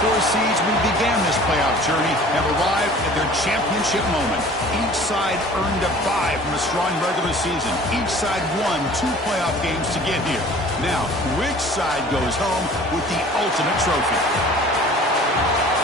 4 seeds, we began this playoff journey, have arrived at their championship moment. Each side earned a bye from a strong regular season. Each side won 2 playoff games to get here. Now, which side goes home with the ultimate trophy?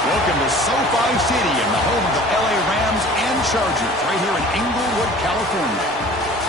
Welcome to SoFi Stadium, the home of the LA Rams and Chargers, right here in Inglewood, California.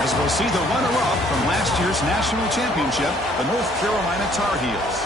As we'll see the runner-up from last year's national championship, the North Carolina Tar Heels,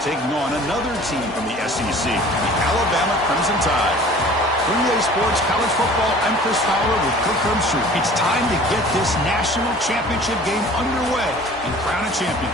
taking on another team from the SEC, the Alabama Crimson Tide. For EA Sports College Football, I'm Chris Fowler with Kirk Herbstreit. It's time to get this national championship game underway and crown a champion.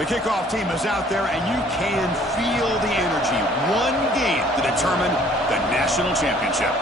The kickoff team is out there, and you can feel the energy. One game to determine the national championship.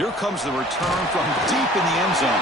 Here comes the return from deep in the end zone.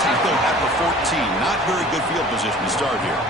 Tackle at the 14. Not very good field position to start here.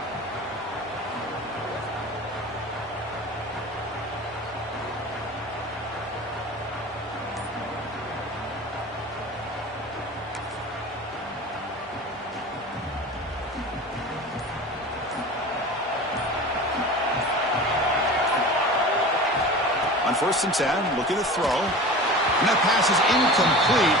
On 1st and 10, looking to throw. And that pass is incomplete.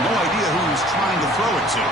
No idea who he's trying to throw it to.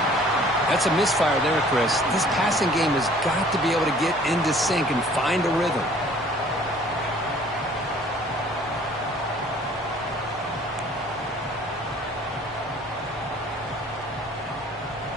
That's a misfire there, Chris. This passing game has got to be able to get into sync and find a rhythm.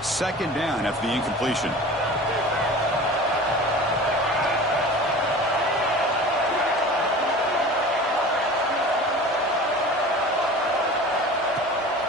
Second down after the incompletion.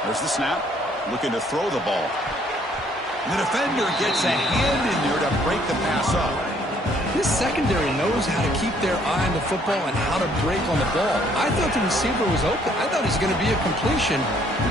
There's the snap, looking to throw the ball. And the defender gets a hand in there to break the pass up. This secondary knows how to keep their eye on the football and how to break on the ball. I thought the receiver was open. I thought it was going to be a completion.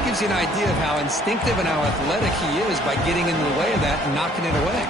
It gives you an idea of how instinctive and how athletic he is by getting in the way of that and knocking it away.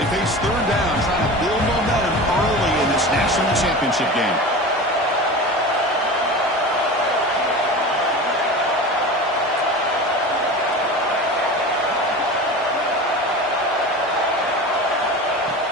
They face 3rd down, trying to build momentum early in this national championship game.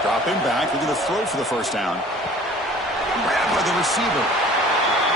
Dropping back, looking to throw for the 1st down. Grabbed by the receiver.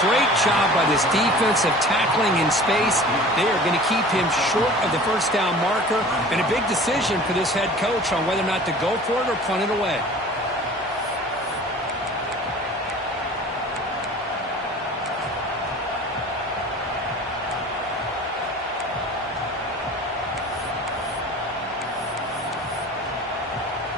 Great job by this defensive tackling in space. They are going to keep him short of the 1st down marker. And a big decision for this head coach on whether or not to go for it or punt it away.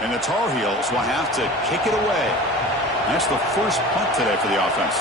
And the Tar Heels will have to kick it away. That's the first punt today for the offense.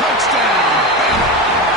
Touchdown!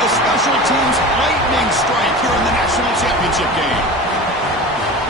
A special teams lightning strike here in the national championship game.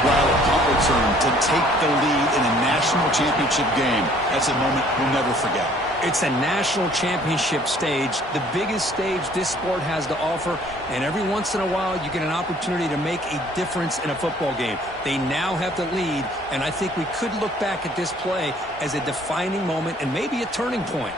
Well, a punt return to take the lead in a national championship game. That's a moment we'll never forget. It's a national championship stage, the biggest stage this sport has to offer, and every once in a while you get an opportunity to make a difference in a football game. They now have the lead, and I think we could look back at this play as a defining moment and maybe a turning point.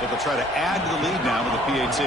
So they'll try to add to the lead now with the PAT.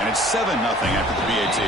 And it's 7-0 after the PAT.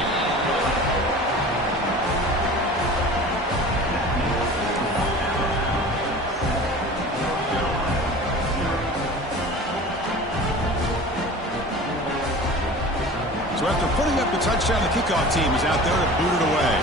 The touchdown, the kickoff team is out there to boot it away.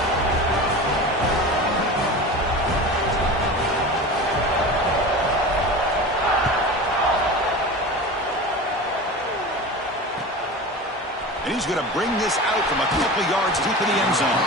And he's going to bring this out from a couple yards deep in the end zone.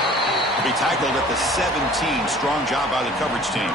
Be tackled at the 17. Strong job by the coverage team.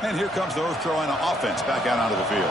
And here comes the North Carolina offense back out onto the field.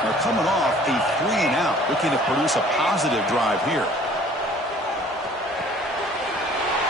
They're coming off a 3-and-out, looking to produce a positive drive here.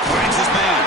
Finds his man.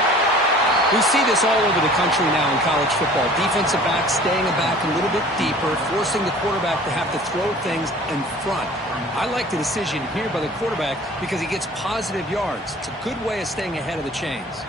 We see this all over the country now in college football. Defensive backs staying back a little bit deeper, forcing the quarterback to have to throw things in front. I like the decision here by the quarterback because he gets positive yards. It's a good way of staying ahead of the chains.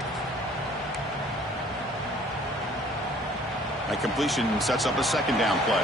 That completion sets up a second down play.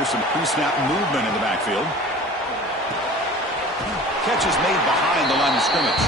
Here's some pre-snap movement in the backfield. Catch is made behind the line of scrimmage.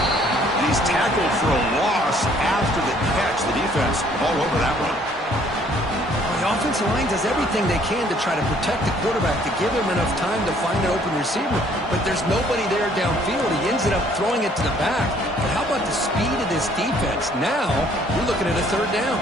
And he's tackled for a loss after the catch. The defense all over that one. Well, the offensive line does everything they can to try to protect the quarterback, to give him enough time to find an open receiver. But there's nobody there downfield. He ends up throwing it to the back. But how about the speed of this defense? Now, you're looking at a third down.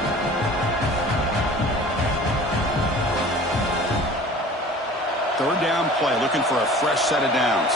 Third down play, looking for a fresh set of downs.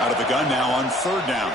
Out of the gun now on third down.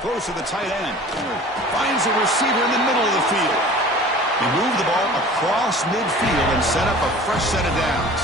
Throws to the tight end. Finds a receiver in the middle of the field. He moved the ball across midfield and set up a fresh set of downs.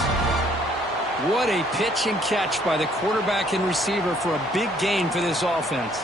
What a pitch and catch by the quarterback and receiver for a big gain for this offense.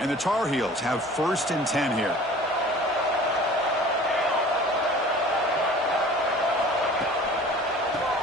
And the Tar Heels have 1st and 10 here.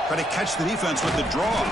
Try to catch the defense with the draw.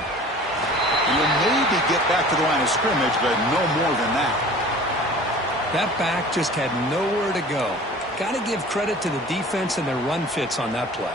You'll maybe get back to the line of scrimmage, but no more than that. That back just had nowhere to go. Got to give credit to the defense and their run fits on that play.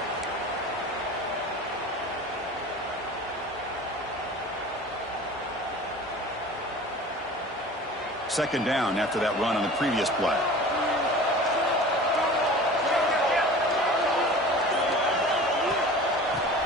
Second down after that run on the previous play.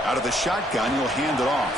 Out of the shotgun, he'll hand it off.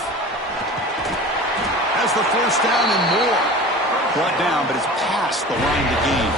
Has the first down and more. Brought down, but it's past the line to gain.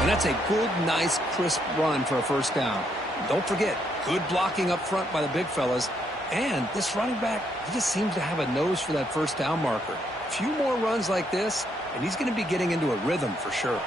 And that's a good, nice, crisp run for a first down. Don't forget, good blocking up front by the big fellas. And this running back, he just seems to have a nose for that first down marker. A few more runs like this, and he's going to be getting into a rhythm for sure.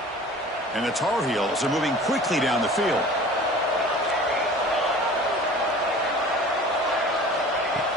And the Tar Heels are moving quickly down the field.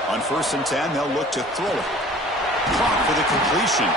On 1st and 10, they'll look to throw it. Caught for the completion.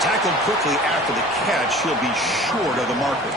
Tackled quickly after the catch. He'll be short of the marker.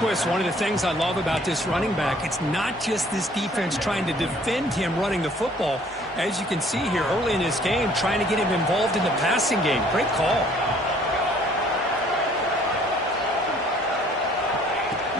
Boy, it's one of the things I love about this running back. It's not just this defense trying to defend him running the football. As you can see here early in this game, trying to get him involved in the passing game. Great call.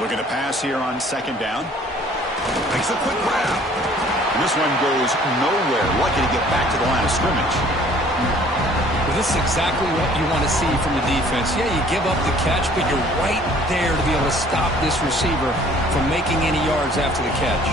Looking to pass here on second down. Makes a quick grab. And this one goes nowhere. Lucky to get back to the line of scrimmage. Well, this is exactly what you want to see from the defense. Yeah, you give up the catch, but you're right there to be able to stop this receiver from making any yards after the catch.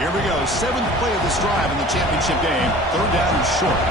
Here we go. 7th play of this drive in the championship game. Third down and short.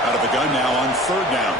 Out of the gun now on third down.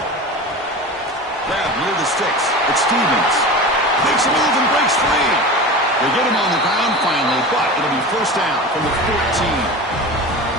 Grab near the sticks. It's Stevens. Makes a move and breaks free. They get him on the ground finally, but it'll be first down from the 14.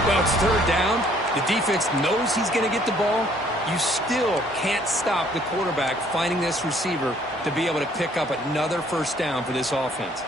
Well, it's third down. The defense knows he's going to get the ball. You still can't stop the quarterback finding this receiver to be able to pick up another first down for this offense.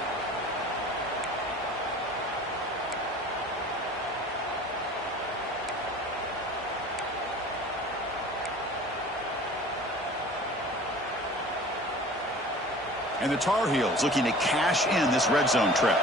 And the Tar Heels looking to cash in this red zone trip.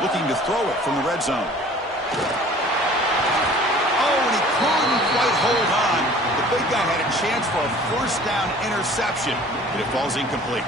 Looking to throw it from the red zone. Oh, and he couldn't quite hold on. The big guy had a chance for a first down interception, but it falls incomplete.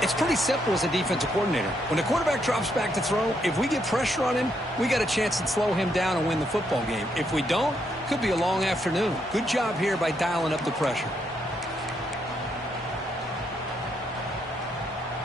It's pretty simple as a defensive coordinator. When the quarterback drops back to throw, if we get pressure on him, we got a chance to slow him down and win the football game. If we don't, could be a long afternoon. Good job here by dialing up the pressure.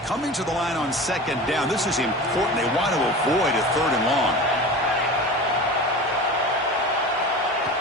Coming to the line on second down, this is important. They want to avoid a third and long.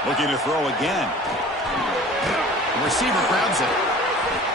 Looking to throw again. The receiver grabs it.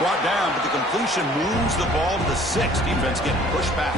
Brought down, but the completion moves the ball to the 6. Defense getting pushed back.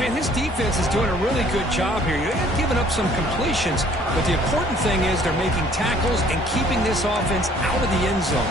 And this defense is doing a really good job here. They've given up some completions, but the important thing is they're making tackles and keeping this offense out of the end zone.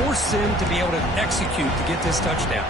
Force them to be able to execute to get this touchdown.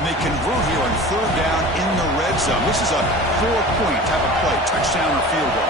And they convert here on third down in the red zone. This is a 4-point type of play, touchdown or field goal.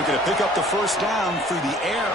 Looking to pick up the first down through the air.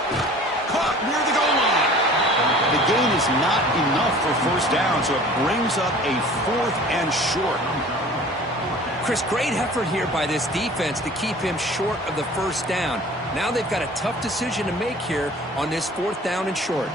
Caught near the goal line. The gain is not enough for first down, so it brings up a 4th and short. Chris, great effort here by this defense to keep him short of the first down. Now they've got a tough decision to make here on this 4th down and short.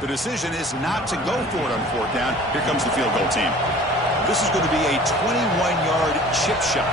The decision is not to go for it on 4th down. Here comes the field goal team. This is going to be a 21-yard chip shot.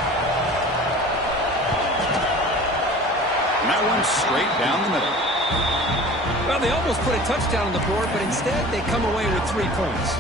And that one's straight down the middle. Well, they almost put a touchdown on the board, but instead they come away with 3 points.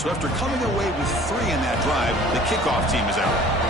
So after coming away with 3 in that drive, the kickoff team is out.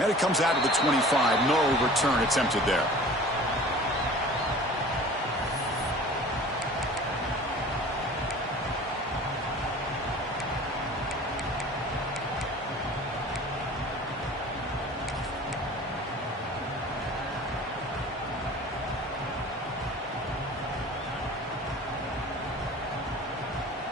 And it comes out of the 25. No return attempted there.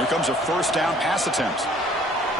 Here comes a first down pass attempt.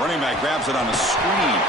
Running back grabs it on a screen.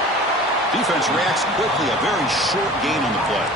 Defense reacts quickly. A very short gain on the play.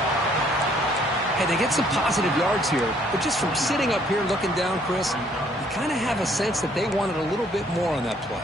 Hey, they get some positive yards here, but just from sitting up here looking down, Chris, you kind of have a sense that they wanted a little bit more on that play.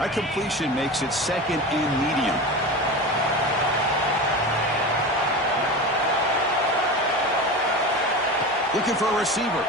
That completion makes it 2nd and medium. Looking for a receiver.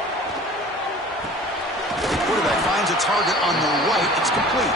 Quarterback finds a target on the right. It's complete.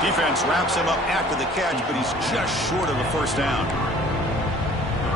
Defense wraps him up after the catch, but he's just short of a first down.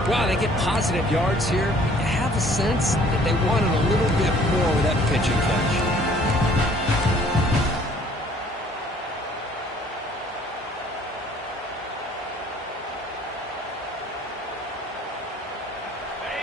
Wow, they get positive yards here. You have a sense that they wanted a little bit more with that pitch and catch.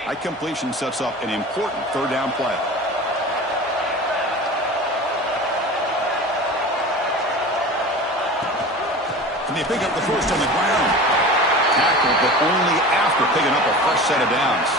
High completion sets up an important third down play. And they pick up the first on the ground. Tackle, but only after picking up a fresh set of downs.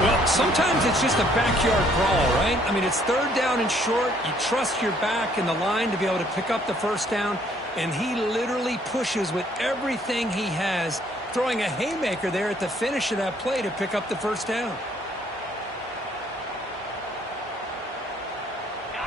Well, sometimes it's just a backyard brawl, right? I mean, it's third down and short. You trust your back in the line to be able to pick up the first down, and he literally pushes with everything he has throwing a haymaker there at the finish of that play to pick up the first down.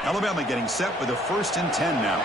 Alabama getting set with a 1st and 10 now.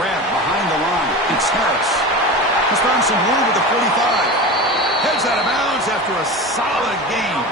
Grab behind the line. It's Harris. He's found some room with the 45. Heads out of bounds after a solid gain.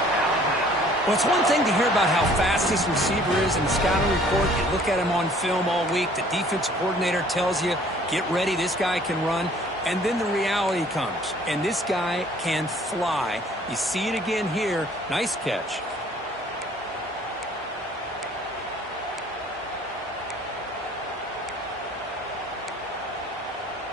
Well, it's one thing to hear about how fast this receiver is in the scouting report. You look at him on film all week. The defense coordinator tells you, get ready, this guy can run. And then the reality comes, and this guy can fly. You see it again here. Nice catch.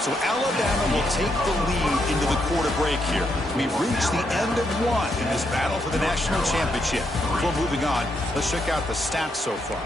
So Alabama will take the lead into the quarter break here. We've reached the end of one in this battle for the national championship. Before moving on, let's check out the stats so far.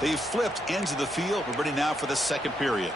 They've flipped ends of the field. We're ready now for the second period.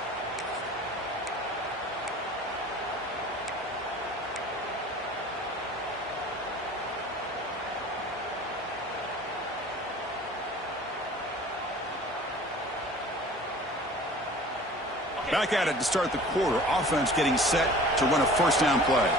Back at it to start the quarter. Offense getting set to run a 1st down play.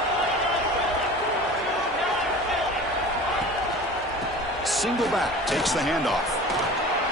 Single back takes the handoff.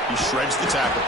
He shreds the tackle.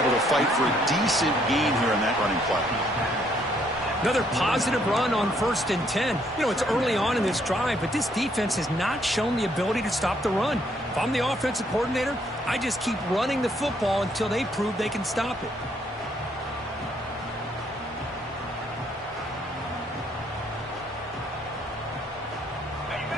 Able to fight for a decent gain here in that running play. Another positive run on 1st and 10. You know, it's early on in this drive, but this defense has not shown the ability to stop the run. If I'm the offensive coordinator, I just keep running the football until they prove they can stop it.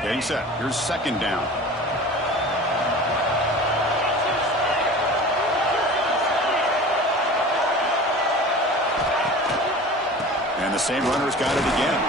Getting set. Here's 2nd down. And the same runner's got it again.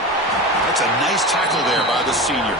That's a nice tackle there by the senior.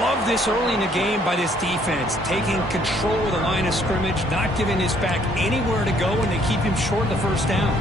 Love this early in the game by this defense, taking control of the line of scrimmage, not giving this back anywhere to go, and they keep him short of the 1st down.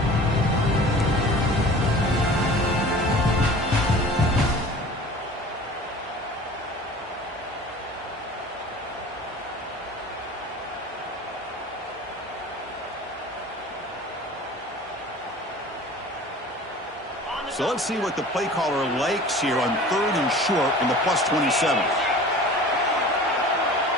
So let's see what the play caller likes here on 3rd and short in the +27.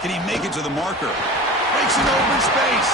Can he make it to the marker? Breaks an open space.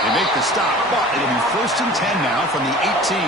They make the stop, but it'll be 1st and 10 now from the 18.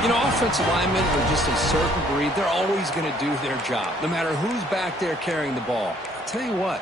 You know, offensive linemen are just a certain breed. They're always going to do their job, no matter who's back there carrying the ball. I'll tell you what,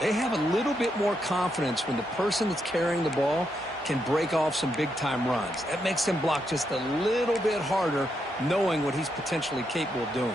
they have a little bit more confidence when the person that's carrying the ball can break off some big-time runs. That makes them block just a little bit harder, knowing what he's potentially capable of doing.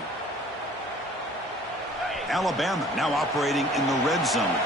Alabama now operating in the red zone.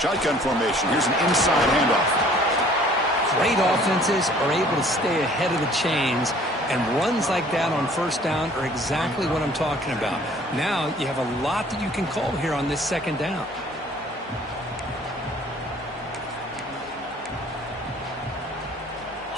Shotgun formation. Here's an inside handoff. Great offenses are able to stay ahead of the chains, and runs like that on 1st down are exactly what I'm talking about. Now you have a lot that you can call here on this 2nd down.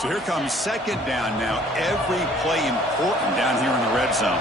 So here comes 2nd down now. Every play important down here in the red zone.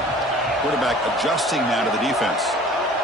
Quarterback adjusting now to the defense.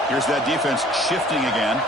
Here's that defense shifting again.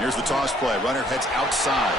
Here's the toss play. Runner heads outside.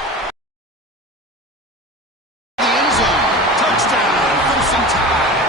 The end zone. Touchdown. Crimson Tide.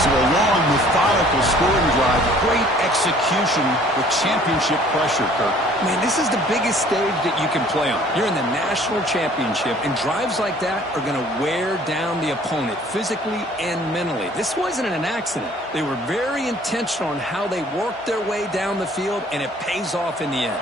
So a long, methodical scoring drive. Great execution with championship pressure, Kirk. Man, this is the biggest stage that you can play on. You're in the national championship, and drives like that are going to wear down the opponent physically and mentally. This wasn't an accident. They were very intentional on how they worked their way down the field, and it pays off in the end.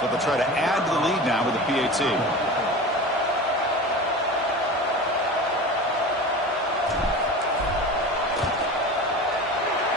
So they'll try to add to the lead now with the PAT.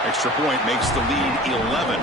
Extra point makes the lead 11.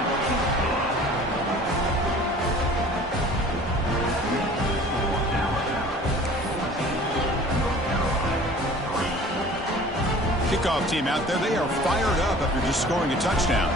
Kickoff team out there. They are fired up after just scoring a touchdown.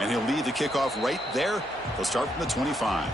And he'll lead the kickoff right there. He'll start from the 25.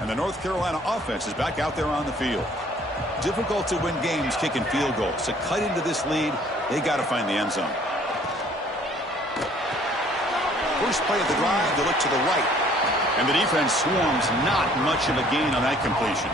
And the North Carolina offense is back out there on the field. Difficult to win games kicking field goals. To cut into this lead, they got to find the end zone. First play of the drive, they look to the right. And the defense swarms, not much of a gain on that completion.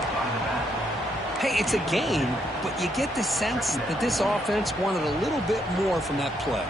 Hey, it's a gain, but you get the sense that this offense wanted a little bit more from that play.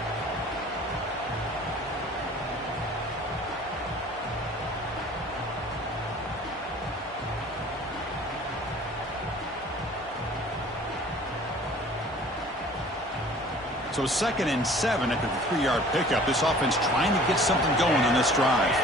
So 2nd and 7 after the 3-yard pickup. This offense trying to get something going on this drive.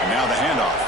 And now the handoff.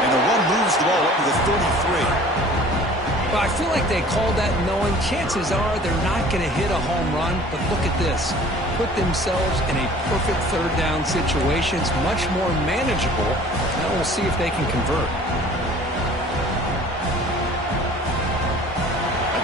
And the run moves the ball up to the 33. Well, I feel like they called that knowing chances are they're not going to hit a home run. But look at this. Put themselves in a perfect 3rd down situation. It's much more manageable. Now we'll see if they can convert.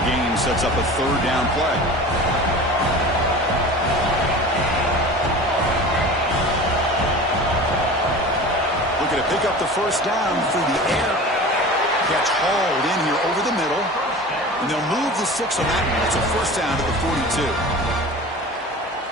Gain sets up a 3rd down play. Looking to pick up the 1st down through the air. Catch hauled in here over the middle. And they'll move the 6 on that one. It's a 1st down to the 42.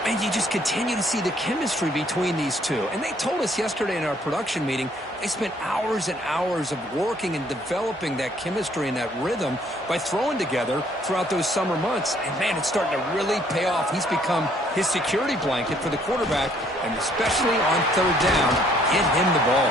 And you just continue to see the chemistry between these two. And they told us yesterday in our production meeting, they spent hours and hours of working and developing that chemistry and that rhythm by throwing together throughout those summer months. And, man, it's starting to really pay off. He's become his security blanket for the quarterback, and especially on 3rd down, get him the ball.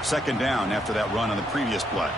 Second down after that run on the previous play.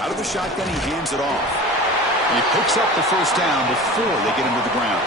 Out of the shotgun, he hands it off. And he picks up the 1st down before they get him to the ground.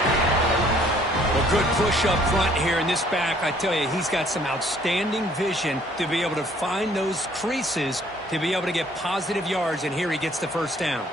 Well, good push up front here in this back. I tell you, he's got some outstanding vision to be able to find those creases to be able to get positive yards, and here he gets the 1st down.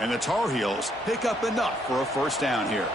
And the Tar Heels pick up enough for a 1st down here.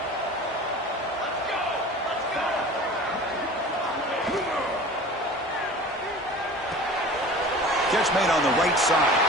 Catch made on the right side.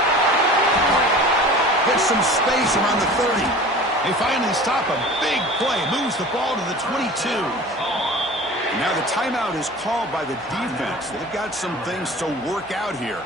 Gets some space around the 30. They finally stop a big play. Moves the ball to the 22. And now the timeout is called by the defense. They've got some things to work out here.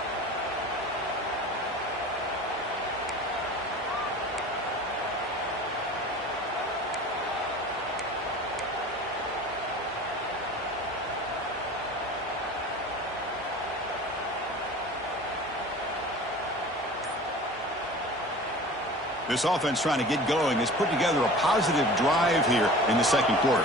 This offense trying to get going has put together a positive drive here in the 2nd quarter.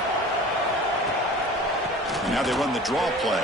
And now they run the draw play.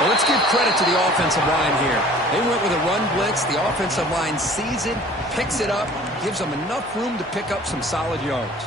Well, let's give credit to the offensive line here. They went with a run blitz. The offensive line sees it, picks it up, gives them enough room to pick up some solid yards.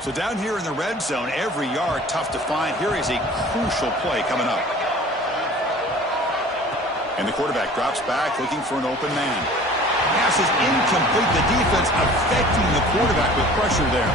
So down here in the red zone, every yard tough to find. Here is a crucial play coming up. And the quarterback drops back looking for an open man. Pass is incomplete. The defense affecting the quarterback with pressure there.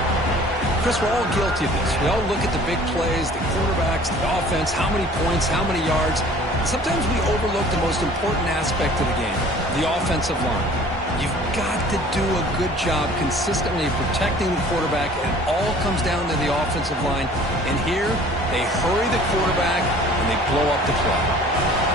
Chris, we're all guilty of this. We all look at the big plays, the quarterbacks, the offense, how many points, how many yards. Sometimes we overlook the most important aspect of the game, the offensive line. You've got to do a good job consistently protecting the quarterback, and it all comes down to the offensive line. And here, they hurry the quarterback, and they blow up the play.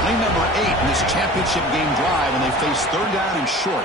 Play number 8 in this championship game drive, and they face 3rd down and short.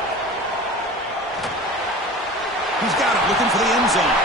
He's got it, looking for the end zone.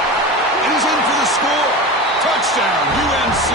And he's in for the score. Touchdown, UNC.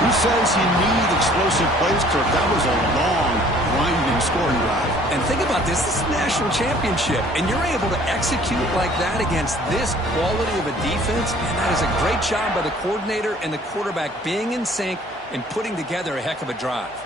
Who says you need explosive plays, Kirk? That was a long, grinding scoring drive. And think about this. This is a national championship, and you're able to execute like that against this quality of a defense, and that is a great job by the coordinator and the quarterback being in sync and putting together a heck of a drive.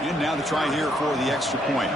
And now the try here for the extra point.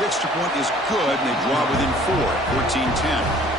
The extra point is good, and they draw within 4, 14-10.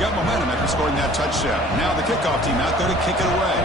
Got momentum after scoring that touchdown. Now the kickoff team out there to kick it away.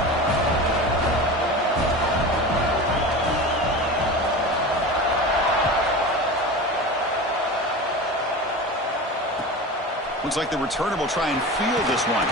Looks like the returner will try and field this one.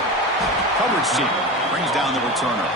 Coverage team brings down the returner.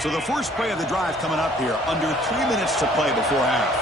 So the first play of the drive coming up here, under 3 minutes to play before half.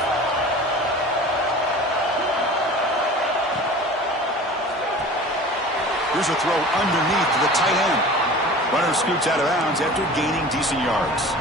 Here's a throw underneath to the tight end. Runner scoots out of bounds after gaining decent yards.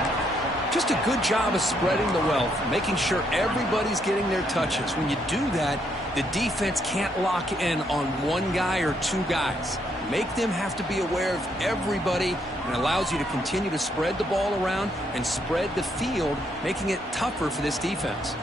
Just a good job of spreading the wealth, making sure everybody's getting their touches. When you do that, the defense can't lock in on one guy or two guys. Make them have to be aware of everybody, and allows you to continue to spread the ball around and spread the field, making it tougher for this defense.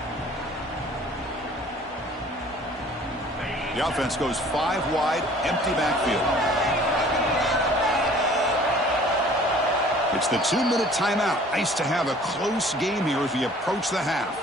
The offense goes 5 wide, empty backfield. It's the 2-minute timeout. Nice to have a close game here as we approach the half.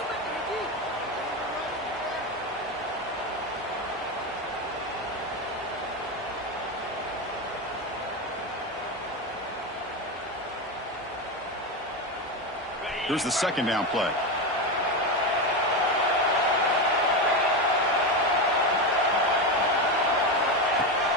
Here's the second down play.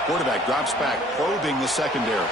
Quarterback drops back, probing the secondary.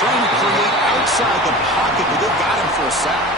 Trying to create outside the pocket, but they got him for a sack.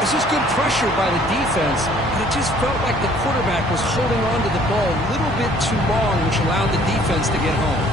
This is good pressure by the defense, but it just felt like the quarterback was holding on to the ball a little bit too long, which allowed the defense to get home.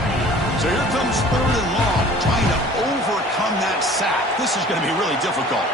So here comes 3rd and long, trying to overcome that sack. This is going to be really difficult.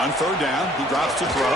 On 3rd down, he drops to throw.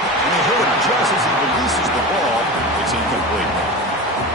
And he hit him just as he releases the ball. It's incomplete.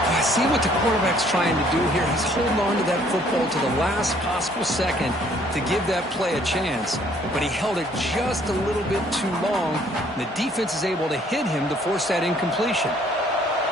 I see what the quarterback's trying to do here. He's holding on to that football to the last possible second to give that play a chance. But he held it just a little bit too long. And the defense is able to hit him to force that incompletion.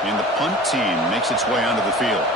And the punt team makes its way onto the field.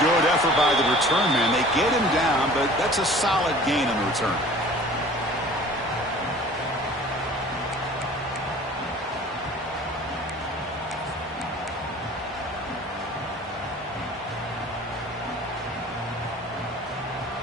Good effort by the return man. They get him down, but that's a solid gain on the return.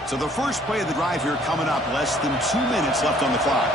So the first play of the drive here coming up, less than 2 minutes left on the clock.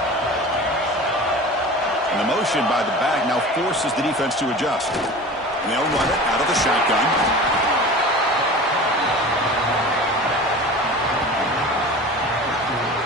And the motion by the back now forces the defense to adjust. And they'll run it out of the shotgun.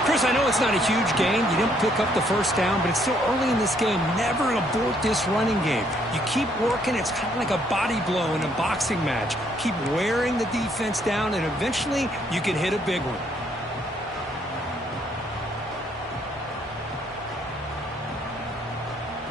Chris, I know it's not a huge gain. You didn't pick up the first down, but it's still early in this game. Never abort this running game. You keep working. It's kind of like a body blow in a boxing match. Keep wearing the defense down, and eventually you can hit a big one.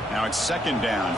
Now it's 2nd down.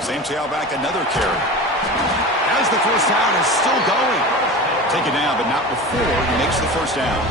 Same tailback, another carry. As the first down is still going. Take it down, but not before he makes the first down.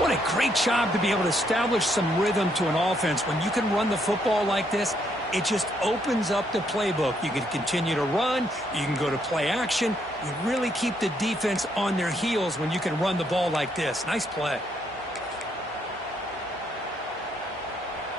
What a great job to be able to establish some rhythm to an offense. When you can run the football like this, it just opens up the playbook. You can continue to run. You can go to play action. You really keep the defense on their heels when you can run the ball like this. Nice play.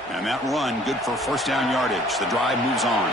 And that run, good for first down yardage. The drive moves on.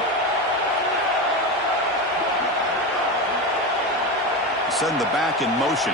Send the back in motion.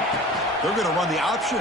They're going to run the option.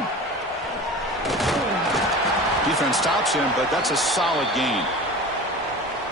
Defense stops him, but that's a solid gain.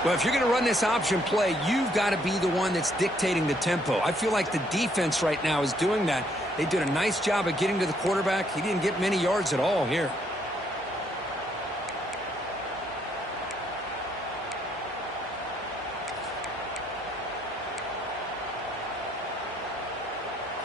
Well, if you're going to run this option play, you've got to be the one that's dictating the tempo. I feel like the defense right now is doing that. They did a nice job of getting to the quarterback. He didn't get many yards at all here.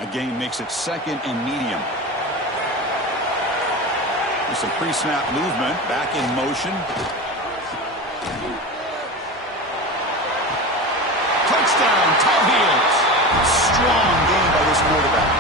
A gain makes it 2nd and medium. With some pre-snap movement, back in motion. Touchdown, Tar Heels. Strong game by this quarterback.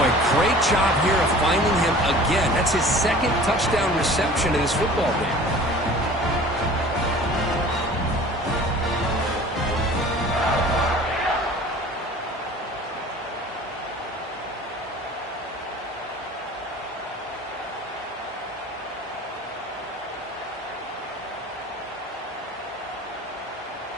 Boy, great job here of finding him again. That's his 2nd touchdown reception in this football game.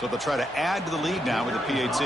So they'll try to add to the lead now with the PAT.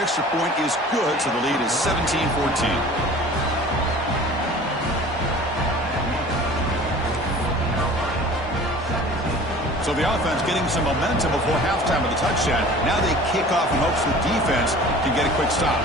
Extra point is good, so the lead is 17-14. So the offense getting some momentum before halftime with the touchdown. Now they kick off in hopes the defense can get a quick stop.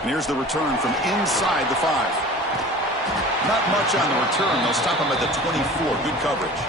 And here's the return from inside the 5. Not much on the return. They'll stop him at the 24. Good coverage.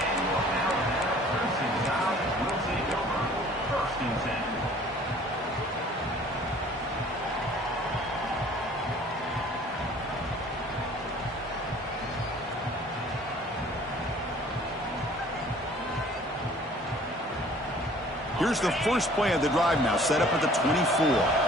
Here's the first play of the drive now, set up at the 24.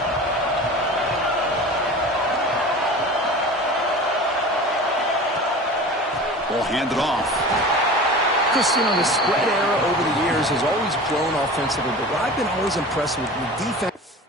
Ball handed off. Just, you know, the spread era over the years has always grown offensively, but what I've been always impressed with the defense.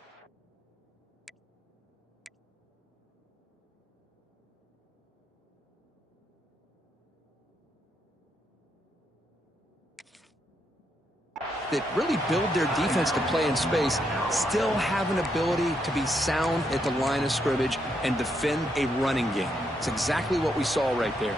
That really build their defense to play in space, still have an ability to be sound at the line of scrimmage and defend a running game. It's exactly what we saw right there.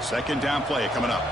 Second down play coming up.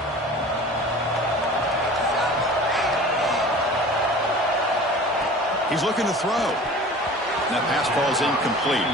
He's looking to throw. And that pass ball is incomplete.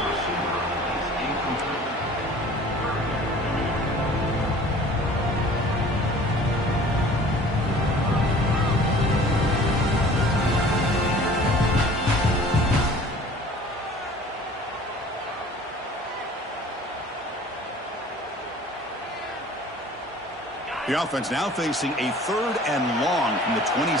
The offense now facing a 3rd and long from the 26.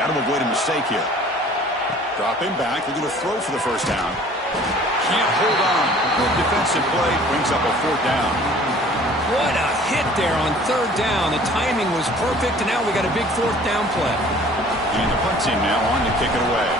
Got to avoid a mistake here. Dropping back. They're going to throw for the first down. Can't hold on. Good defensive play. Brings up a 4th down. What a hit there on 3rd down. The timing was perfect, and now we got a big 4th down play. And the punt team now on to kick it away.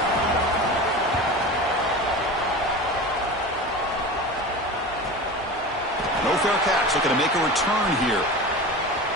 No fair catch. Looking to make a return here.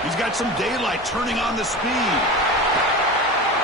He's got some daylight, turning on the speed.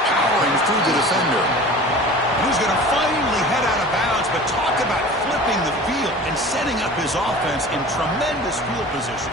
Powering through the defender. And he's going to finally head out of bounds, but talk about flipping the field and setting up his offense in tremendous field position.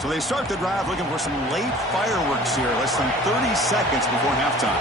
So they start the drive looking for some late fireworks here, less than 30 seconds before halftime.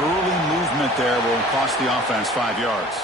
Early movement there will cost the offense 5 yards.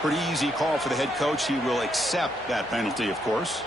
Pretty easy call for the head coach. He will accept that penalty, of course.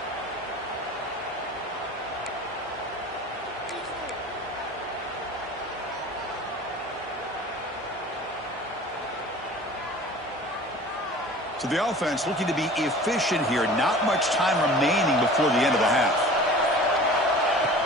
So the offense looking to be efficient here. Not much time remaining before the end of the half.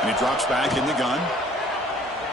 And he drops back in the gun.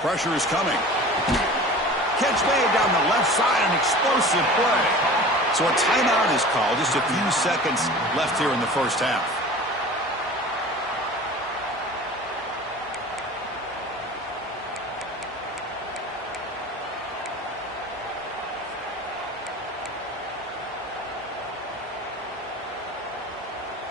Pressure is coming. Catch made down the left side, an explosive play. So a timeout is called. Just a few seconds left here in the first half.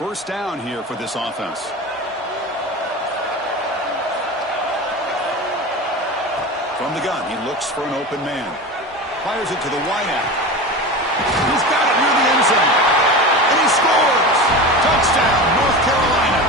First down here for this offense. From the gun, he looks for an open man. Fires it to the wideout. He's got it near the end zone. And he scores! Touchdown, North Carolina.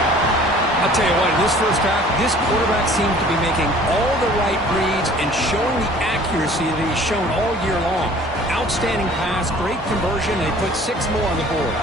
I'll tell you what, in this first half, this quarterback seems to be making all the right reads and showing the accuracy that he's shown all year long. Outstanding pass, great conversion, and they put 6 more on the board.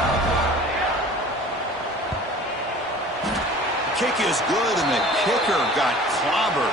Kick is good, and the kicker got clobbered.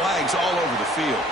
Flags all over the field.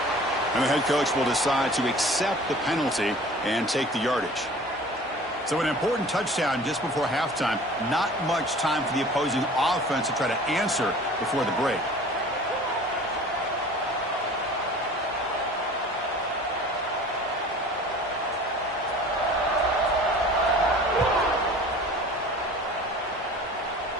And the head coach will decide to accept the penalty and take the yardage. So an important touchdown just before halftime. Not much time for the opposing offense to try to answer before the break.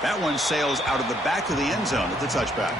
That one sails out of the back of the end zone at the touchback.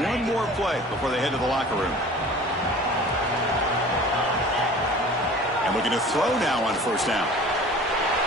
One more play before they head to the locker room. And looking to throw now on first down.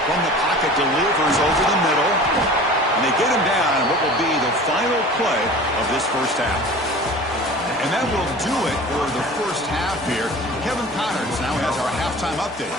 From the pocket, delivers over the middle. And they get him down on what will be the final play of this first half. And that will do it for the first half here. Kevin Connors now has our halftime update.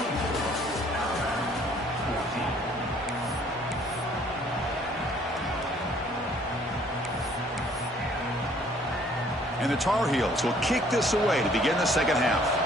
And the Tar Heels will kick this away to begin the second half.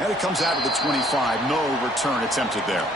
And it comes out of the 25. No return attempted there.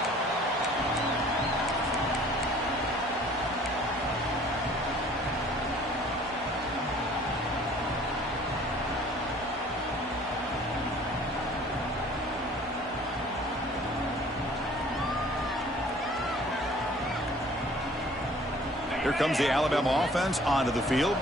Here comes the Alabama offense onto the field.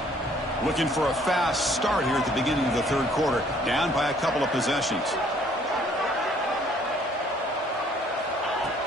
Looking for a fast start here at the beginning of the third quarter. Down by a couple of possessions.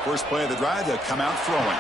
First play of the drive, they'll come out throwing.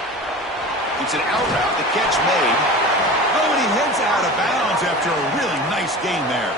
It's an out route, the catch made. Oh, and he heads out of bounds after a really nice gain there.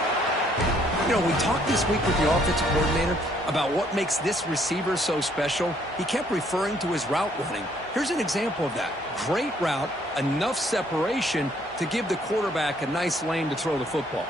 You know, we talked this week with the offensive coordinator about what makes this receiver so special. He kept referring to his route running. Here's an example of that. Great route, enough separation to give the quarterback a nice lane to throw the football.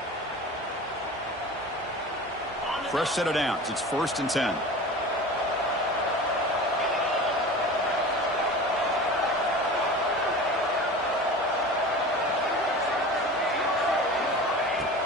Fresh set of downs. It's 1st and 10.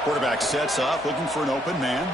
Quarterback sets up, looking for an open man.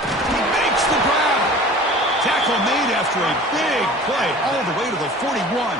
He makes the grab. Tackle made after a big play all the way to the 41.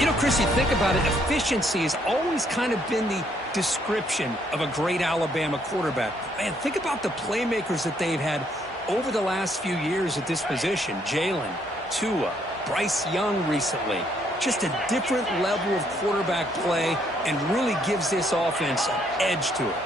You know, Chris, you think about it, efficiency has always kind of been the description of a great Alabama quarterback. Man, think about the playmakers that they've had over the last few years at this position. Jalen, Tua, Bryce Young recently. Just a different level of quarterback play and really gives this offense an edge to it.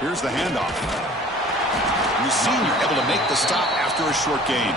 Here's the handoff. The senior able to make the stop after a short gain.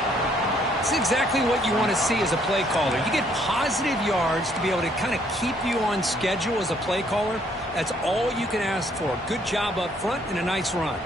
It's exactly what you want to see as a play caller. You get positive yards to be able to kind of keep you on schedule as a play caller. That's all you can ask for. Good job up front and a nice run.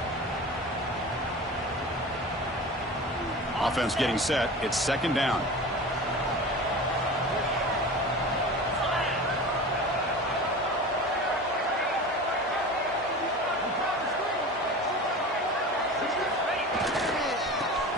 Offense getting set. It's 2nd down.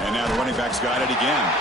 And now the running back's got it again.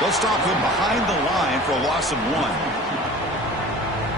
They'll stop him behind the line for a loss of 1.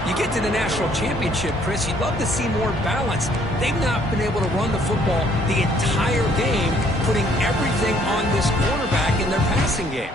You get to the national championship, Chris, you'd love to see more balance. They've not been able to run the football the entire game, putting everything on this quarterback in their passing game.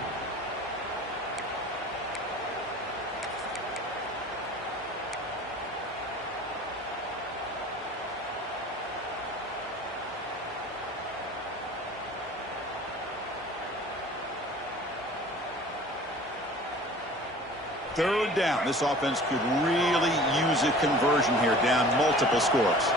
Third down. This offense could really use a conversion here, down multiple scores.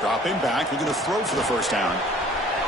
Dropping back. They're going to throw for the first down.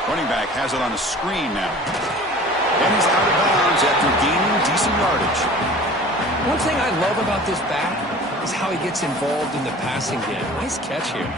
Running back has it on a screen now. And he's out of bounds after gaining decent yardage. One thing I love about this back is how he gets involved in the passing game. Nice catch here.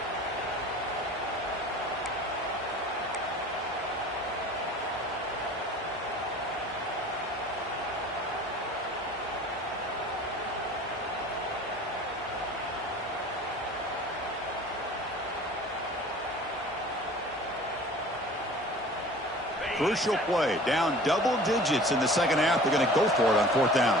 Crucial play. Down double digits in the second half. They're going to go for it on fourth down.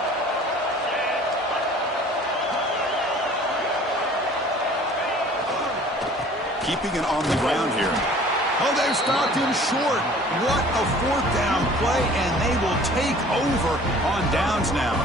Keeping it on the ground here. Oh, they've stopped him short. What a fourth down play, and they will take over on downs now.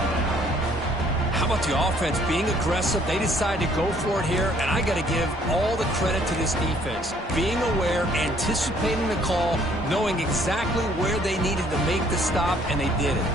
How about the offense being aggressive? They decide to go for it here, and I got to give all the credit to this defense. Being aware, anticipating the call, knowing exactly where they needed to make the stop, and they did it.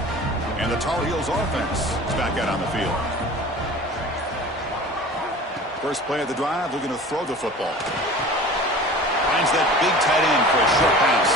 And the Tar Heels offense is back out on the field. First play of the drive, they're going to throw the football. Finds that big tight end for a short pass.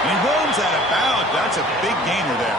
And he rolls out of bounds. That's a big gainer there.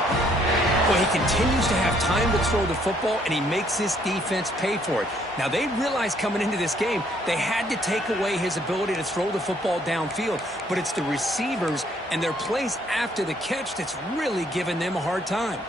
Well, he continues to have time to throw the football, and he makes his defense pay for it. Now, they realized coming into this game they had to take away his ability to throw the football downfield, but it's the receivers and their plays after the catch that's really giving them a hard time.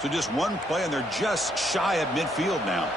So just one play, and they're just shy of midfield now.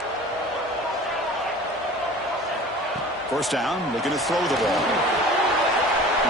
First down, looking to throw the ball.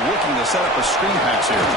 Looking to set up a screen pass here.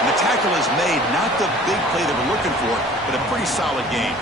And the tackle is made, not the big play that we're looking for, but a pretty solid game.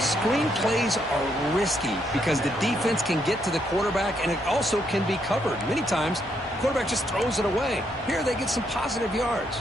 Screen plays are risky because the defense can get to the quarterback, and it also can be covered. Many times, the quarterback just throws it away. Here, they get some positive yards.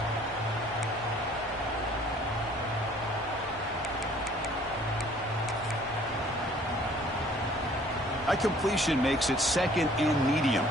A completion makes it second and medium.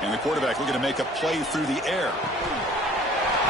And the quarterback looking to make a play through the air.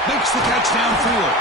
Makes the catch downfield.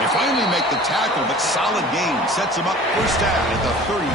They finally make the tackle, but solid gain. Sets him up first down at the 33.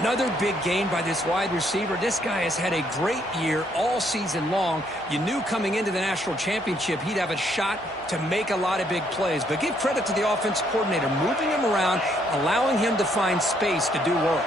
Another big gain by this wide receiver. This guy has had a great year all season long. You knew coming into the national championship he'd have a shot to make a lot of big plays. But give credit to the offensive coordinator, moving him around, allowing him to find space to do work.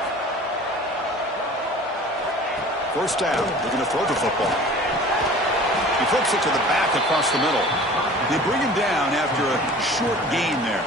First down, they're going to throw the football. He flips it to the back across the middle. They bring him down after a short gain there.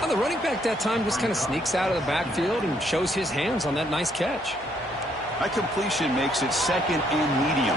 Well, the running back that time just kind of sneaks out of the backfield and shows his hands on that nice catch. A completion makes it second and medium.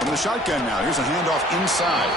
From the shotgun now, here's a handoff inside.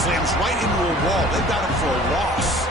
Slams right into a wall. They've got him for a loss.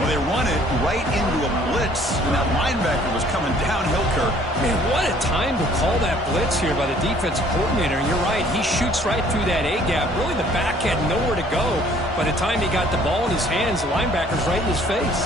Well, they run it right into a blitz, and that linebacker was coming downhill, Kirk. Man, what a time to call that blitz here by the defensive coordinator. And you're right, he shoots right through that A-gap. Really, the back had nowhere to go. By the time he got the ball in his hands, the linebacker's right in his face.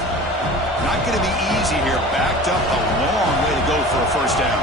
Not going to be easy here. Backed up a long way to go for a first down.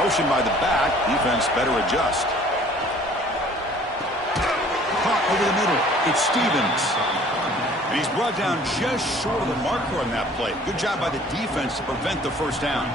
Motion by the back. Defense better adjust. Caught over the middle. It's Stevens. And he's brought down just short of the marker on that play. Good job by the defense to prevent the first down.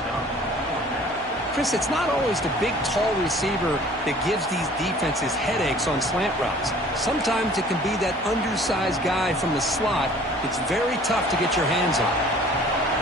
Chris, it's not always the big, tall receiver that gives these defenses headaches on slant routes. Sometimes it can be that undersized guy from the slot. It's very tough to get your hands on.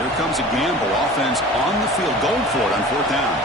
Here comes a gamble. Offense on the field going for it on fourth down.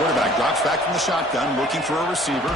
Quarterback drops back from the shotgun, looking for a receiver.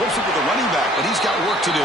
Flips it to the running back, but he's got work to do.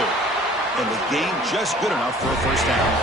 And the gain just good enough for a first down.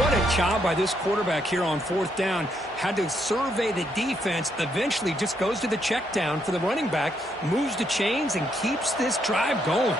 What a job by this quarterback here on fourth down. Had to survey the defense, eventually just goes to the check down for the running back, moves the chains, and keeps this drive going.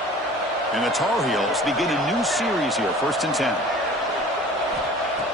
And the Tar Heels begin a new series here, 1st and 10.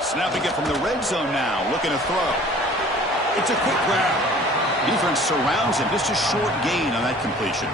Snapping it from the red zone now, looking to throw. It's a quick grab. Defense surrounds him. Just a short gain on that completion.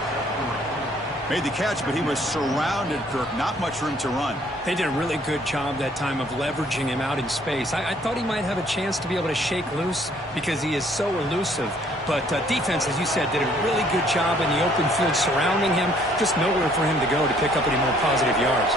Made the catch, but he was surrounded, Kirk. Not much room to run. They did a really good job that time of leveraging him out in space. I thought he might have a chance to be able to shake loose because he is so elusive. But defense, as you said, did a really good job in the open field surrounding him. Just nowhere for him to go to pick up any more positive yards.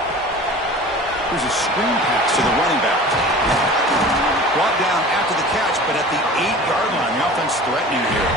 There's a screen pass to the running back. Brought down after the catch, but at the 8-yard line. The offense threatening here.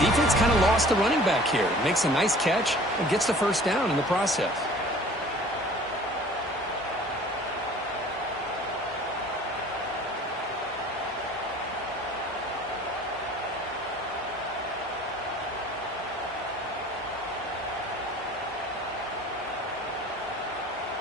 Defense kind of lost the running back here. Makes a nice catch and gets the first down in the process.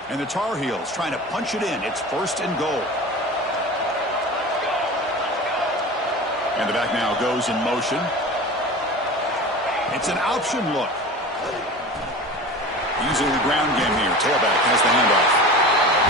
And the Tar Heels trying to punch it in. It's 1st and goal. And the back now goes in motion. It's an option look. Using the ground game here. Tailback has the handoff.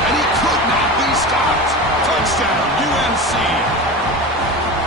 And he could not be stopped. Touchdown, UNC.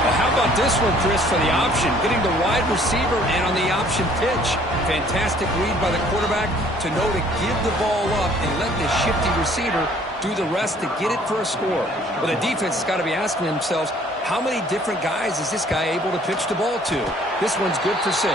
Well, how about this one, Chris, for the option? Getting the wide receiver and on the option pitch. Fantastic read by the quarterback to know to give the ball up and let the shifty receiver do the rest to get it for a score. Well, the defense has got to be asking themselves, how many different guys is this guy able to pitch the ball to? This one's good for 6.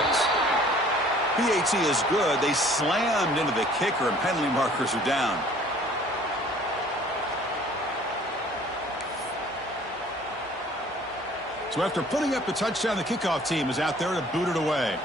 PAT is good. They slammed into the kicker, and penalty markers are down. So after putting up the touchdown, the kickoff team is out there to boot it away.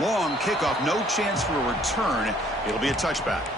Long kickoff, no chance for a return. It'll be a touchback.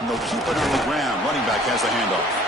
And they'll keep it on the ground. Running back has the handoff.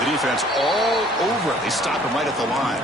The defense all over it. They stop him right at the line.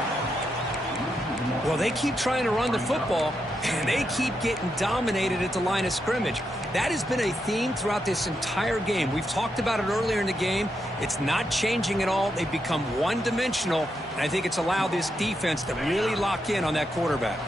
Well, they keep trying to run the football, and they keep getting dominated at the line of scrimmage. That has been a theme throughout this entire game. We've talked about it earlier in the game. It's not changing at all. They've become one-dimensional, and I think it's allowed this defense to really lock in on that quarterback.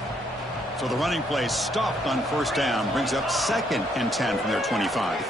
So the running play stopped on 1st down. Brings up 2nd and 10 from their 25.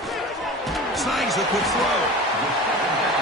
Snags a quick throw.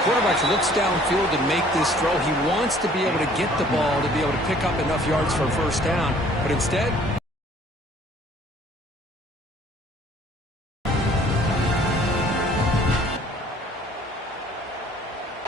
Quarterback looks downfield to make this throw. He wants to be able to get the ball to be able to pick up enough yards for a 1st down, but instead,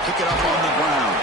pick it up on the ground.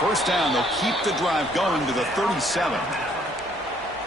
1st down. They'll keep the drive going to the 37.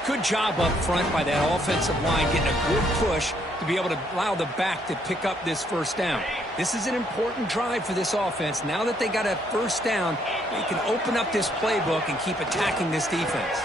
good job up front by that offensive line, getting a good push to be able to allow the back to pick up this 1st down. This is an important drive for this offense. Now that they got a 1st down, they can open up this playbook and keep attacking this defense.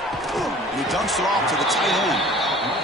He dumps it off to the tight end.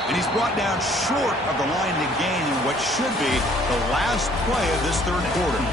And he's brought down short of the line to gain in what should be the last play of this 3rd quarter.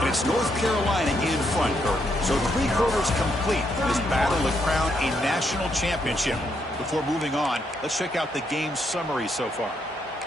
And it's North Carolina in front, Kirk. So 3 quarters complete in this battle to crown a national championship. Before moving on, let's check out the game summary so far.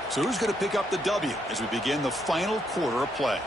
So who's going to pick up the W as we begin the final quarter of play?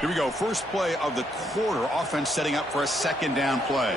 Here we go. First play of the quarter. Offense setting up for a 2nd down play.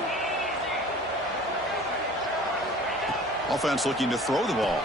Offense looking to throw the ball.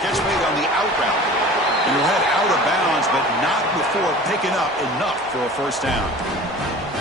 Catch made on the out route. And he'll head out of bounds, but not before picking up enough for a 1st down.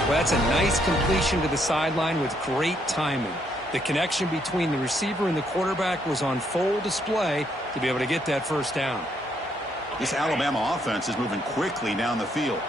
Well, that's a nice completion to the sideline with great timing. The connection between the receiver and the quarterback was on full display to be able to get that 1st down. This Alabama offense is moving quickly down the field.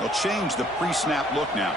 They'll change the pre-snap look now.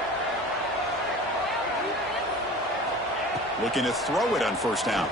Looking to throw it on 1st down.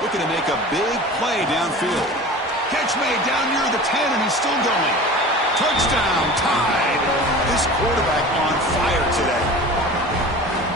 Looking to make a big play downfield. Catch made down near the 10, and he's still going. Touchdown, tied. This quarterback on fire today.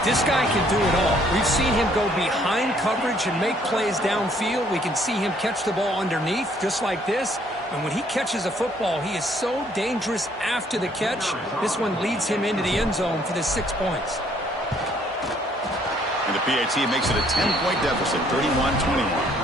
This guy can do it all. We've seen him go behind coverage and make plays downfield. We can see him catch the ball underneath just like this. And when he catches a football, he is so dangerous after the catch. This one leads him into the end zone for the 6 points. And the PAT makes it a 10-point deficit, 31-21.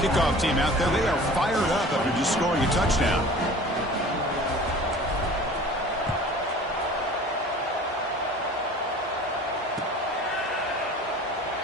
Kickoff team out there, they are fired up after just scoring a touchdown.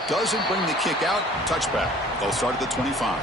Doesn't bring the kick out. Touchback. They'll start at the 25.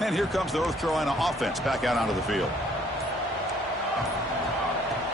And here comes the North Carolina offense back out onto the field.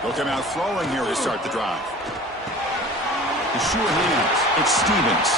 They'll come out throwing here to start the drive. The sure hands. It's Stevens.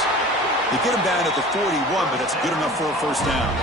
They get him down at the 41, but that's good enough for a first down.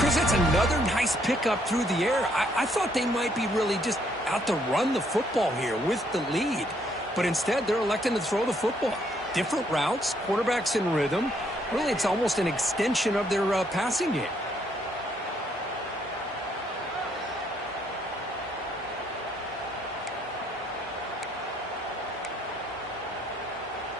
Chris, that's another nice pickup through the air. I thought they might be really just out to run the football here with the lead. But instead, they're electing to throw the football. Different routes, quarterbacks in rhythm. Really, it's almost an extension of their passing game.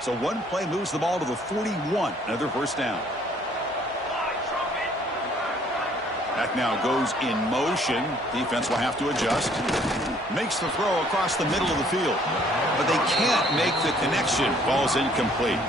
So one play moves the ball to the 41. Another first down. Back now goes in motion. Defense will have to adjust. Makes the throw across the middle of the field. But they can't make the connection. Ball's incomplete.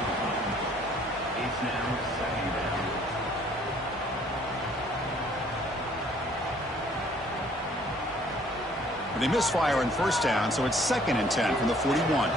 They misfire in first down, so it's 2nd and 10 from the 41.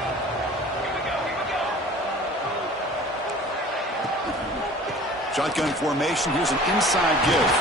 Shotgun formation. Here's an inside give.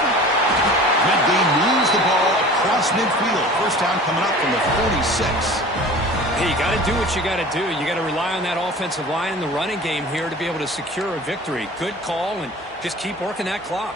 Medvey moves the ball across midfield. First down coming up from the 46. Hey, you got to do what you got to do. You got to rely on that offensive line in the running game here to be able to secure a victory. Good call, and just keep working that clock.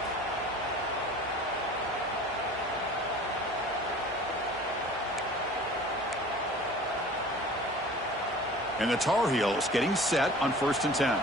And the Tar Heels getting set on 1st and 10.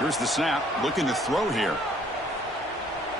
Here's the snap, looking to throw here.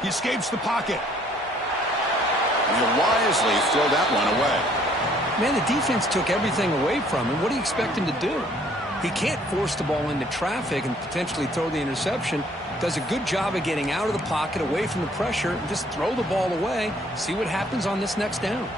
He escapes the pocket. And he'll wisely throw that one away. Man, the defense took everything away from him. What do you expect him to do? He can't force the ball into traffic and potentially throw the interception. Does a good job of getting out of the pocket, away from the pressure, and just throw the ball away. See what happens on this next down.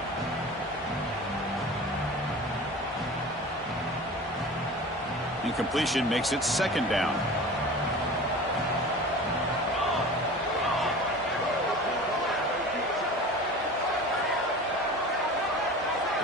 Incompletion makes it 2nd down.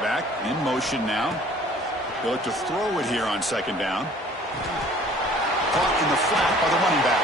Back in motion now. They'll look to throw it here on 2nd down. Caught in the flat by the running back.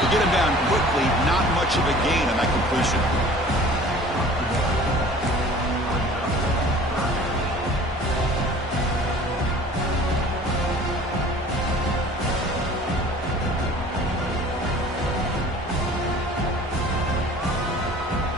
They get him down quickly. Not much of a gain on that completion.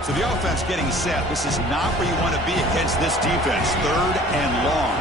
So the offense getting set. This is not where you want to be against this defense. 3rd and long.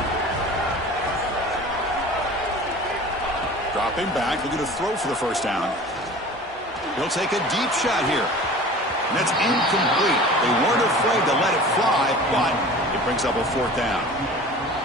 Dropping back, looking to throw for the first down. He'll take a deep shot here. And that's incomplete. They weren't afraid to let it fly, but it brings up a 4th down.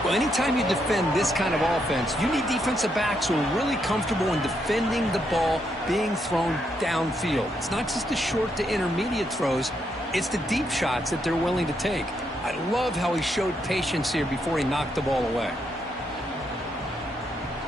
Well, anytime you defend this kind of offense, you need defensive backs who are really comfortable in defending the ball being thrown downfield. It's not just the short to intermediate throws. It's the deep shots that they're willing to take. I love how he showed patience here before he knocked the ball away.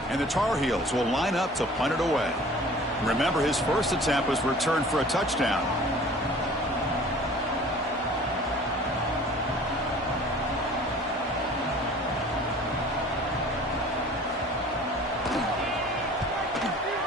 And the Tar Heels will line up to punt it away. Remember, his first attempt was returned for a touchdown.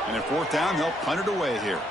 And at 4th down, they'll punt it away here.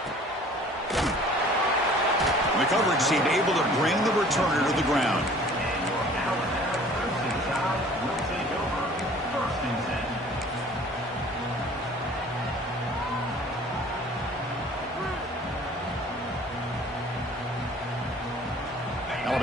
The coverage team able to bring the returner to the ground.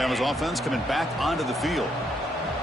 Alabama's offense coming back onto the field.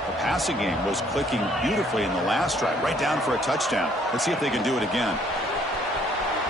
The passing game was clicking beautifully in the last drive, right down for a touchdown. Let's see if they can do it again.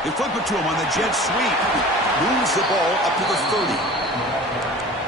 They flip it to him on the jet sweep. Moves the ball up to the 30.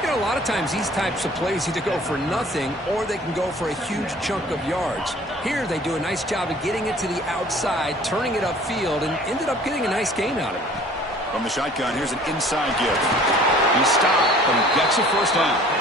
You know, a lot of times these types of plays either go for nothing or they can go for a huge chunk of yards. Here they do a nice job of getting it to the outside, turning it upfield, and ended up getting a nice gain out of it. From the shotgun, here's an inside give. He stopped, but he gets a first down.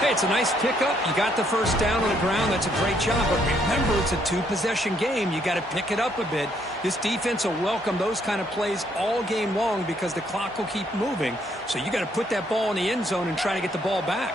Hey, it's a nice pickup. You got the first down on the ground. That's a great job. But remember, it's a two-possession game. You got to pick it up a bit. This defense will welcome those kind of plays all game long because the clock will keep moving. So you got to put that ball in the end zone and try to get the ball back.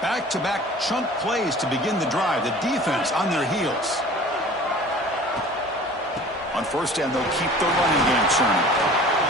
Back-to-back chunk plays to begin the drive. The defense on their heels. On first down, they'll keep the running game churning.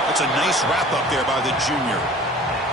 That's a nice wrap-up there by the junior.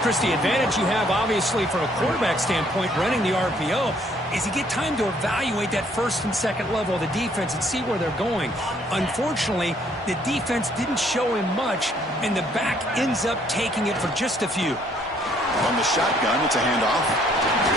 Chris, the advantage you have, obviously, from a quarterback standpoint, running the RPO, is you get time to evaluate that first and second level of the defense and see where they're going. Unfortunately, the defense didn't show him much, and the back ends up taking it for just a few. From the shotgun, it's a handoff.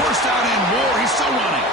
First down and more. He's still running.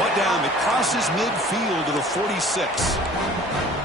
Brought down. It crosses midfield to the 46.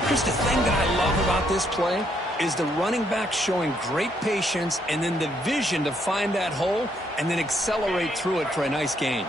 Chris, the thing that I love about this play is the running back showing great patience and then the vision to find that hole and then accelerate through it for a nice gain.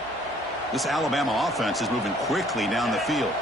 This Alabama offense is moving quickly down the field.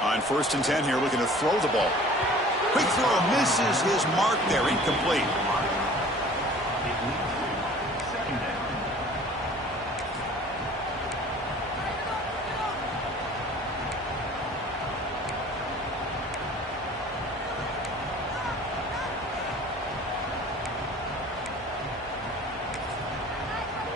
On first and 10 here, looking to throw the ball. Quick throw, misses his mark there, incomplete.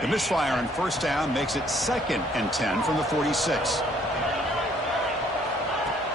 The misfire on first down makes it 2nd and 10 from the 46.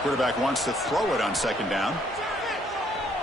Quarterback wants to throw it on second down.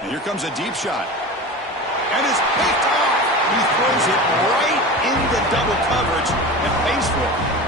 And here comes a deep shot. And it's picked off. He throws it right into double coverage and pays for it.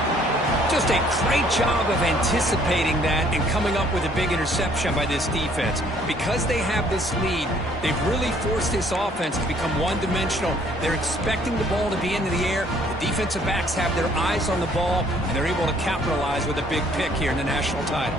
Just a great job of anticipating that and coming up with a big interception by this defense. Because they have this lead, they've really forced this offense to become one-dimensional. They're expecting the ball to be into the air. The defensive backs have their eyes on the ball, and they're able to capitalize with a big pick here in the national title.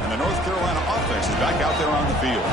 And the North Carolina offense is back out there on the field.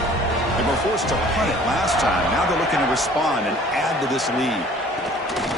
They were forced to punt it last time. Now they're looking to respond and add to this lead.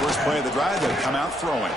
First play of the drive, they'll come out throwing.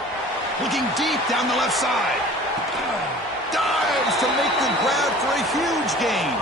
Looking deep down the left side. Dives to make the grab for a huge gain.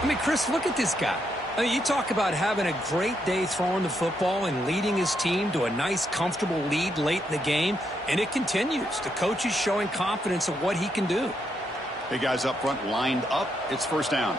I mean, Chris, look at this guy. I mean, you talk about having a great day throwing the football and leading his team to a nice, comfortable lead late in the game, and it continues. The coach is showing confidence of what he can do. Big guys up front lined up. It's first down.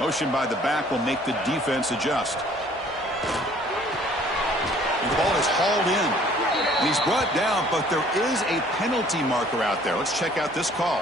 Motion by the back will make the defense adjust. And the ball is hauled in. And he's brought down, but there is a penalty marker out there. Let's check out this call.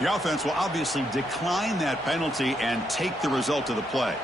The offense will obviously decline that penalty and take the result of the play.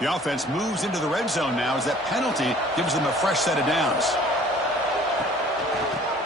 The offense moves into the red zone now as that penalty gives them a fresh set of downs.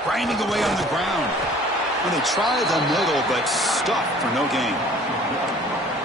Grinding away on the ground. Well, they try the middle, but stuffed for no gain.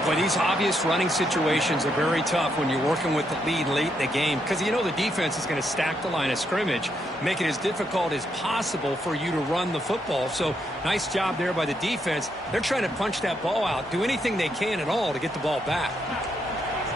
Well, these obvious running situations are very tough when you're working with the lead late in the game because you know the defense is going to stack the line of scrimmage, make it as difficult as possible for you to run the football. So nice job there by the defense. They're trying to punch that ball out, do anything they can at all to get the ball back.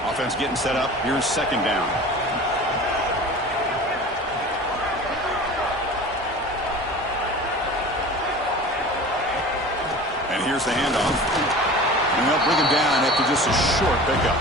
Offense getting set up. Here's second down. And here's the handoff. And they'll bring him down after just a short pickup.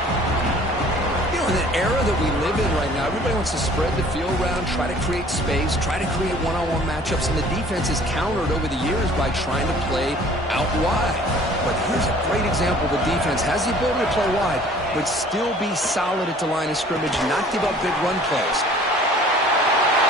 You know, in the era that we live in right now, everybody wants to spread the field around, try to create space, try to create one-on-one matchups, and the defense has countered over the years by trying to play out wide. But here's a great example. The defense has the ability to play wide, but still be solid at the line of scrimmage, not give up big run plays.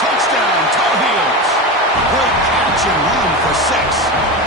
Touchdown, Tar Heels. Great catch and run for 6.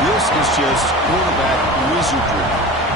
This is just quarterback wizardry.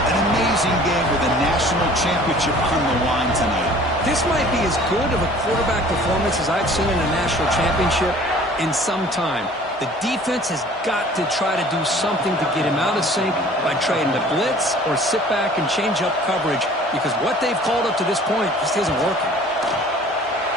An amazing game with a national championship on the line tonight. This might be as good of a quarterback performance as I've seen in a national championship in some time. The defense has got to try to do something to get him out of sync by trying to blitz or sit back and change up coverage, because what they've called up to this point just isn't working.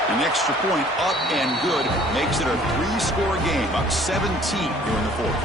An extra point up and good makes it a 3-score game, up 17 here in the fourth.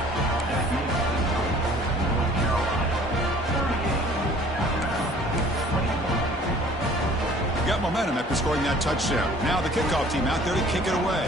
Got momentum after scoring that touchdown. Now the kickoff team out there to kick it away.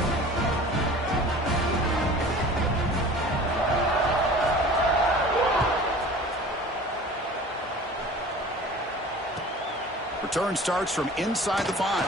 Return starts from inside the 5.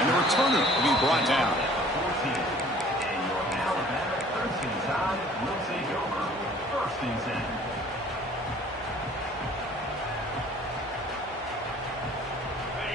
And the returner will be brought down.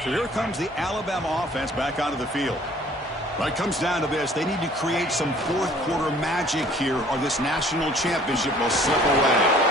So here comes the Alabama offense back onto the field. Well, it comes down to this. They need to create some fourth-quarter magic here, or this national championship will slip away.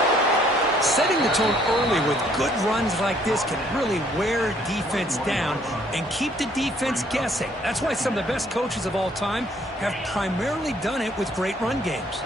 Setting the tone early with good runs like this can really wear defense down and keep the defense guessing. That's why some of the best coaches of all time have primarily done it with great run games.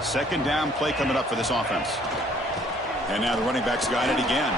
Second down play coming up for this offense. And now the running back's got it again.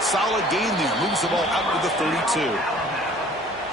Solid gain there. Moves the ball out to the 32.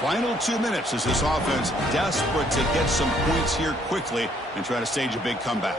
Final 2 minutes as this offense desperate to get some points here quickly and try to stage a big comeback.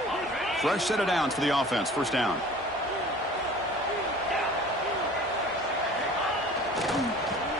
Fresh set of downs for the offense. First down.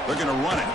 They're going to run it.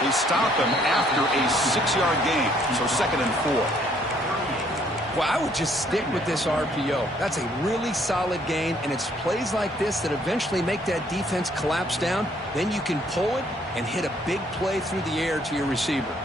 They stop him after a 6-yard gain. So 2nd and 4. Well, I would just stick with this RPO. That's a really solid gain, and it's plays like this that eventually make that defense collapse down. Then you can pull it and hit a big play through the air to your receiver.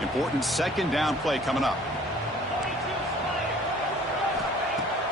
Important second down play coming up.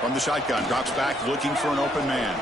From the shotgun, drops back looking for an open man.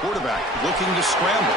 Quarterback looking to scramble.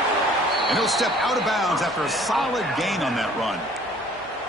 And he'll step out of bounds after a solid gain on that run.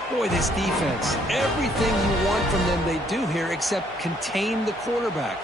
Boy, this defense, everything you want from them they do here except contain the quarterback.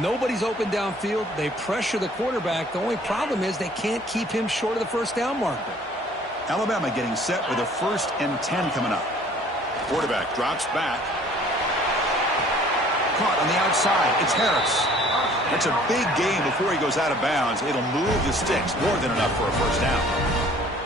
Nobody's open downfield. They pressure the quarterback. The only problem is they can't keep him short of the first down marker. Alabama getting set with a 1st and 10 coming up. Quarterback drops back. Caught on the outside. It's Harris. That's a big gain before he goes out of bounds. It'll move the sticks more than enough for a first down.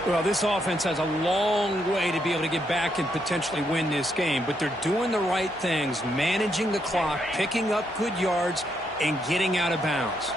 Well, this offense has a long way to be able to get back and potentially win this game, but they're doing the right things, managing the clock, picking up good yards, and getting out of bounds.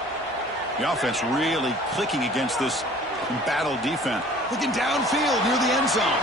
The offense really clicking against this embattled defense. Looking downfield near the end zone.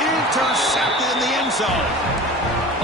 Intercepted in the end zone.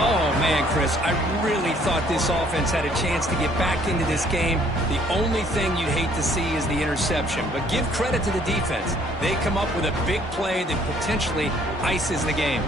Oh, man, Chris, I really thought this offense had a chance to get back into this game. The only thing you'd hate to see is the interception. But give credit to the defense. They come up with a big play that potentially ices the game.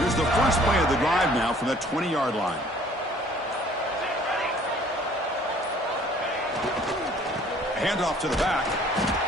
Here's the first play of the drive now from the 20-yard line. Handoff to the back.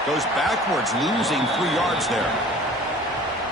Goes backwards, losing 3 yards there.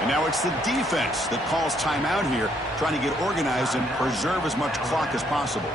And now it's the defense that calls timeout here, trying to get organized and preserve as much clock as possible.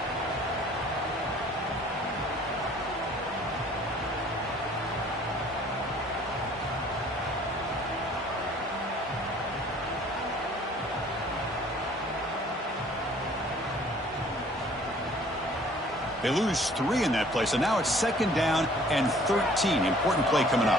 They lose 3 in that play, so now it's 2nd down and 13. Important play coming up.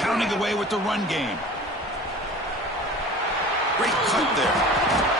Pounding away with the run game. Great cut there.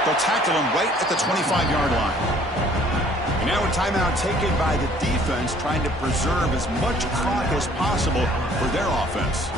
They'll tackle him right at the 25-yard line. And now a timeout taken by the defense, trying to preserve as much clock as possible for their offense.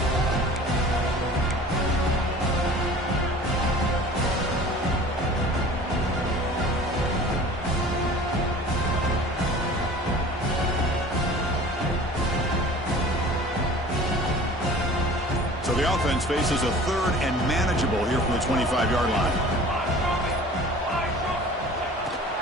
So The offense faces a third and manageable here from the 25-yard line.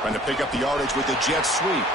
Trying to pick up the yardage with the jet sweep.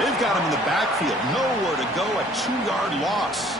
They've got him in the backfield. Nowhere to go, a 2-yard loss.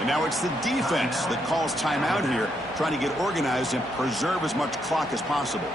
And now it's the defense that calls timeout here, trying to get organized and preserve as much clock as possible.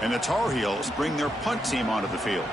And the Tar Heels bring their punt team onto the field.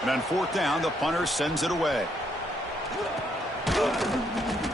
And on 4th down, the punter sends it away.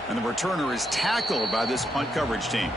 And the returner is tackled by this punt coverage team.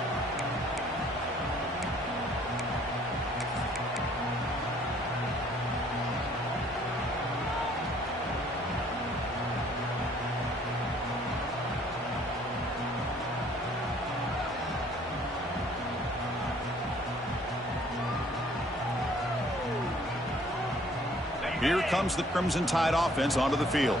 Here comes the Crimson Tide offense onto the field.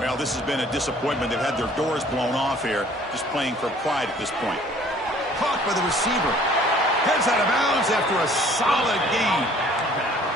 Well, this has been a disappointment. They've had their doors blown off here, just playing for pride at this point. Caught by the receiver. Heads out of bounds after a solid gain.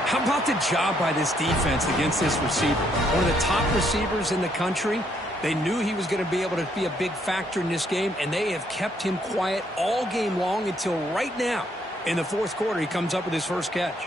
How about the job by this defense against this receiver? One of the top receivers in the country. They knew he was going to be able to be a big factor in this game, and they have kept him quiet all game long until right now. In the 4th quarter, he comes up with his first catch.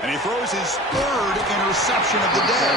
And he throws his 3rd interception of the day.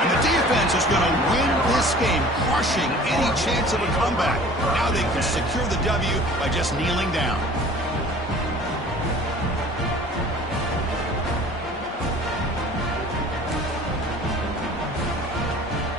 And the defense is going to win this game, crushing any chance of a comeback. Now they can secure the W by just kneeling down.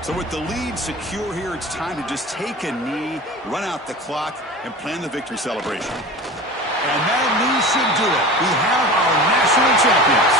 So with the lead secure here, it's time to just take a knee, run out the clock, and plan the victory celebration. And that knee should do it. We have our national champions.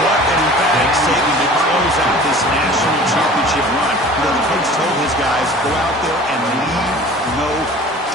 What an emphatic statement to close out this national championship run. You know, the coach told his guys, go out there and leave no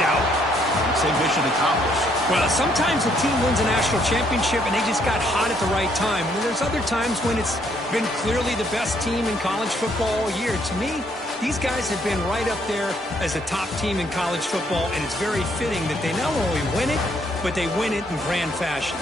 doubt. Say mission accomplished. Well, sometimes a team wins a national championship and they just got hot at the right time. And there's other times when it's been clearly the best team in college football all year. To me, these guys have been right up there as a top team in college football, and it's very fitting that they not only win it, but they win it in grand fashion.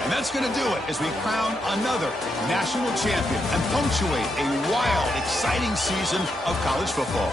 And that's going to do it as we crown another national champion and punctuate a wild, exciting season of college football.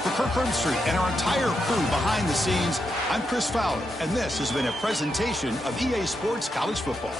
For Kirk Herbstreit and our entire crew behind the scenes, I'm Chris Fowler, and this has been a presentation of EA Sports College Football.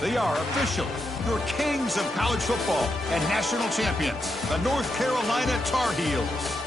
They are officially your kings of college football and national champions, the North Carolina Tar Heels.